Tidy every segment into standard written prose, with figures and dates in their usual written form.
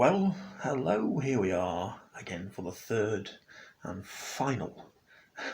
Well, hello, here we are again for the third and final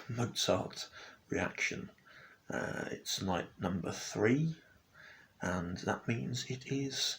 Mozart reaction. It's night number 3, and that means it is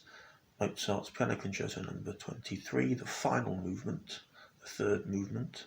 Mozart's Piano Concerto number 23, the final movement, the third movement.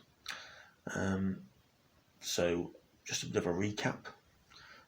So, just a bit of a recap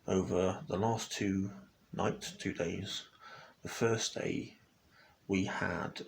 over the last 2 nights, 2 days. The first day we had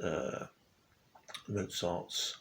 Mozart's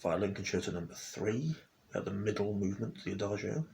Violin Concerto number 3, the middle movement, the Adagio,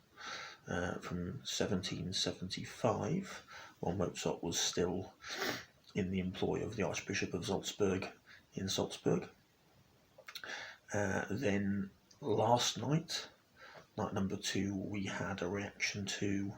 from 1775, while Mozart was still in the employ of the Archbishop of Salzburg in Salzburg. Then last night, night number 2, we had a reaction to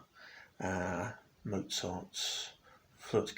Mozart's Flute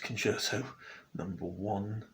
Concerto number 1,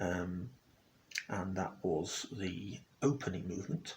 and that was the opening movement,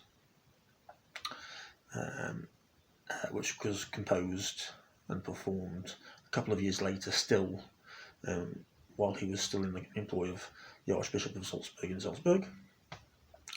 which was composed and performed a couple of years later, still while he was still in the employ of the Archbishop of Salzburg in Salzburg,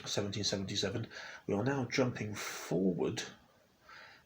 1777. We are now jumping forward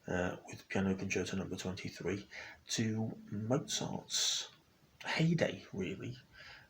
with Piano Concerto number 23 to Mozart's heyday, really.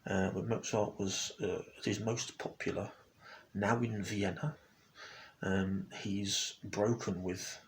But Mozart was at his most popular now in Vienna. He's broken with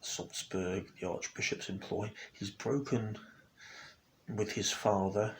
Salzburg, the Archbishop's employ. He's broken with his father.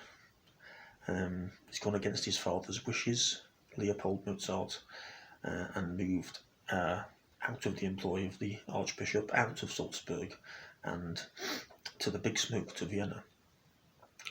He's gone against his father's wishes, Leopold Mozart, and moved out of the employ of the Archbishop, out of Salzburg, and to the Big Smoke, to Vienna,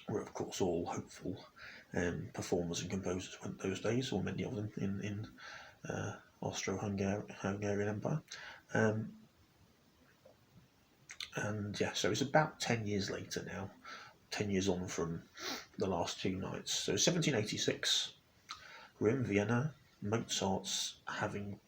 where of course all hopeful performers and composers went those days, or many of them in Austro-Hungarian Empire. And yeah, so it's about 10 years later now, 10 years on from the last 2 nights. So 1786, we're in Vienna. Mozart's having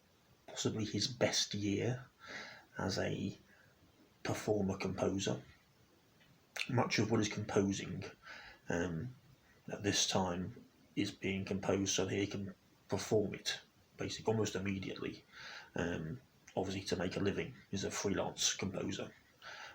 possibly his best year as a performer-composer. Much of what he's composing at this time is being composed so that he can perform it, basically, almost immediately. Obviously, to make a living, he's a freelance composer.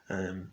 In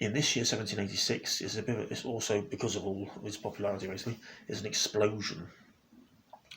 this year, 1786, it's also, because of all his popularity, basically, is an explosion,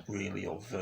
really, of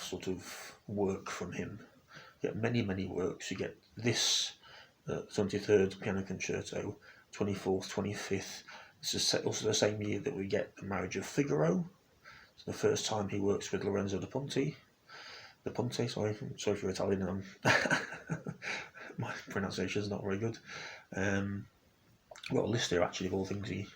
sort of work from him. You get many works. You get this 23rd Piano Concerto, 24th, 25th. This is also the same year that we get The Marriage of Figaro. It's the first time he works with Lorenzo da Ponte. Sorry for your Italian. My pronunciation is not very good. Well, a list here actually of all things he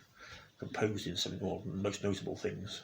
composed in some more most notable things.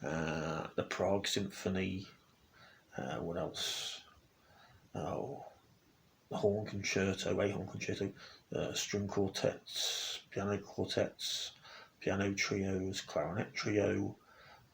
The Prague Symphony. What else? Oh, the Horn Concerto, a Horn Concerto, string quartets, piano trios, clarinet trio.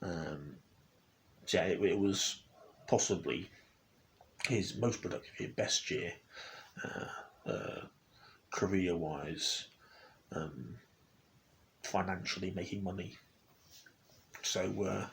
Yeah, it was possibly his most productive year, best year, career-wise, financially making money. So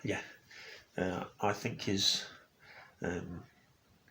I think his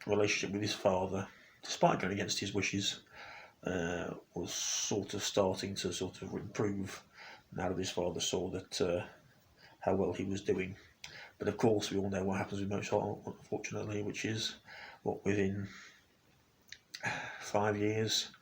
relationship with his father, despite going against his wishes, was sort of starting to sort of improve now that his father saw that how well he was doing. But of course, we all know what happens with Mozart, unfortunately, which is within 5 years,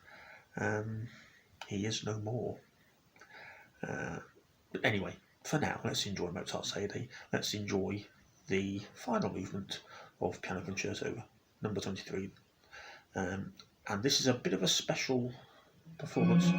he is no more. But anyway, for now, let's enjoy Mozart's heyday. Let's enjoy the final movement of Piano Concerto number 23. And this is a bit of a special performance,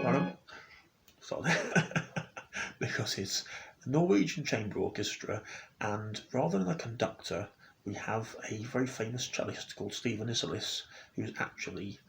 because it's the Norwegian Chamber Orchestra, and rather than a conductor, we have a very famous cellist called Stephen Isserlis, who's actually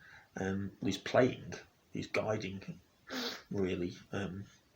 he's guiding, really,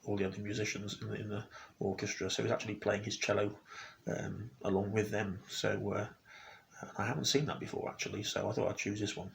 all the other musicians in the orchestra. So he's actually playing his cello along with them. So I haven't seen that before, actually, so I thought I'd choose this one.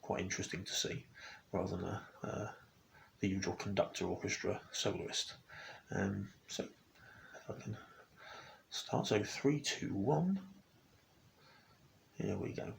Quite interesting to see, rather than the usual conductor orchestra soloist. So if I can start, so 3, 2, 1. Here we go.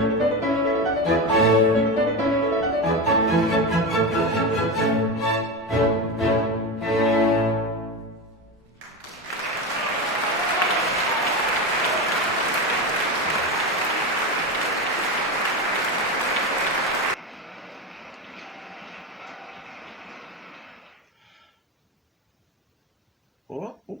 Oh,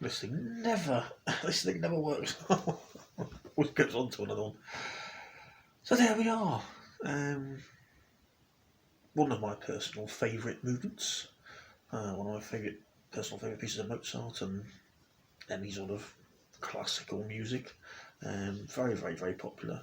this thing never works. Always goes on to another one. So there we are. One of my personal favourite movements. One of my personal favourite pieces of Mozart and any sort of classical music. Very, very, very popular.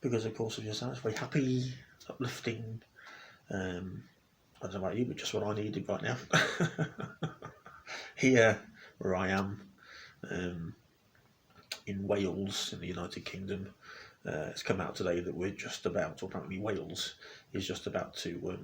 Because of course, it's very happy, uplifting. I don't know about you, but just what I needed right now. Here, where I am, in Wales, in the United Kingdom, it's come out today that we're just about, or apparently Wales is just about to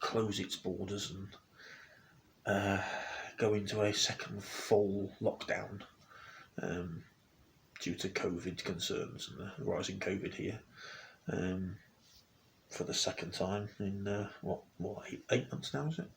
close its borders and go into a second full lockdown due to COVID concerns and the rising COVID here for the second time in eight months now, is it?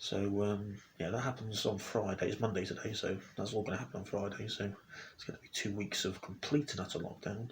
So yeah, that happens on Friday. It's Monday today, so that's all going to happen on Friday. So it's going to be 2 weeks of complete and utter lockdown.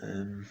And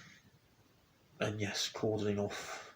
yes, cordoning off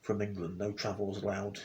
from England. No travel is allowed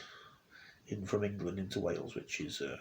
in from England into Wales, which is a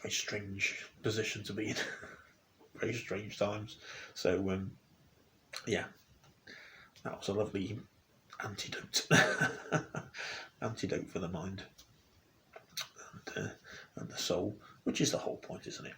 very strange position to be in. Very strange times. So yeah, that was a lovely antidote. Antidote for the mind and the soul, which is the whole point, isn't it,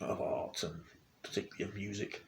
of art and particularly of music,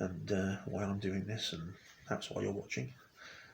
and why I'm doing this, and that's why you're watching.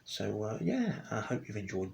So yeah, I hope you've enjoyed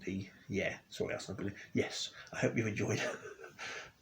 yes, I hope you've enjoyed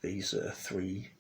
these 3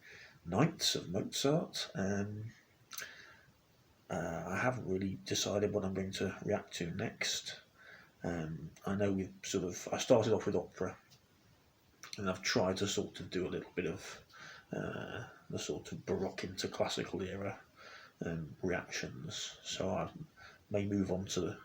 nights of Mozart. I haven't really decided what I'm going to react to next. I know I started off with opera, and I've tried to sort of do a little bit of the sort of Baroque into classical era reactions. So I may move on to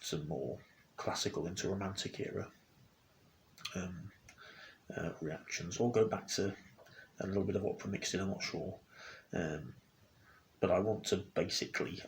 some more classical into romantic era reactions, or go back to a little bit of opera mixed in, I'm not sure. But I want to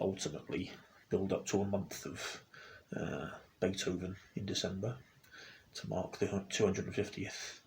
ultimately build up to a month of Beethoven in December to mark the 250th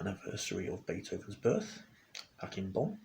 anniversary of Beethoven's birth back in Bonn.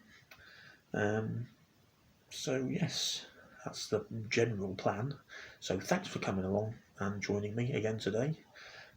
So yes, that's the general plan. So thanks for coming along and joining me again today.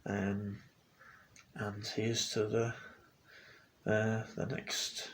And here's to the next,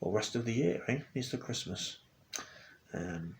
rest of the year, Here's to Christmas. And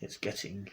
it's getting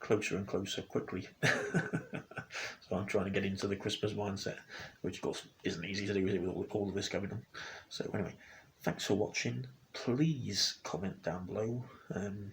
closer and closer quickly. So I'm trying to get into the Christmas mindset, which of course isn't easy to do with all of this going on. So anyway, thanks for watching. Please comment down below, and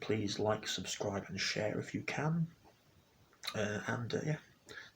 please like, subscribe and share if you can. Yeah,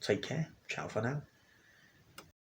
take care. Ciao for now.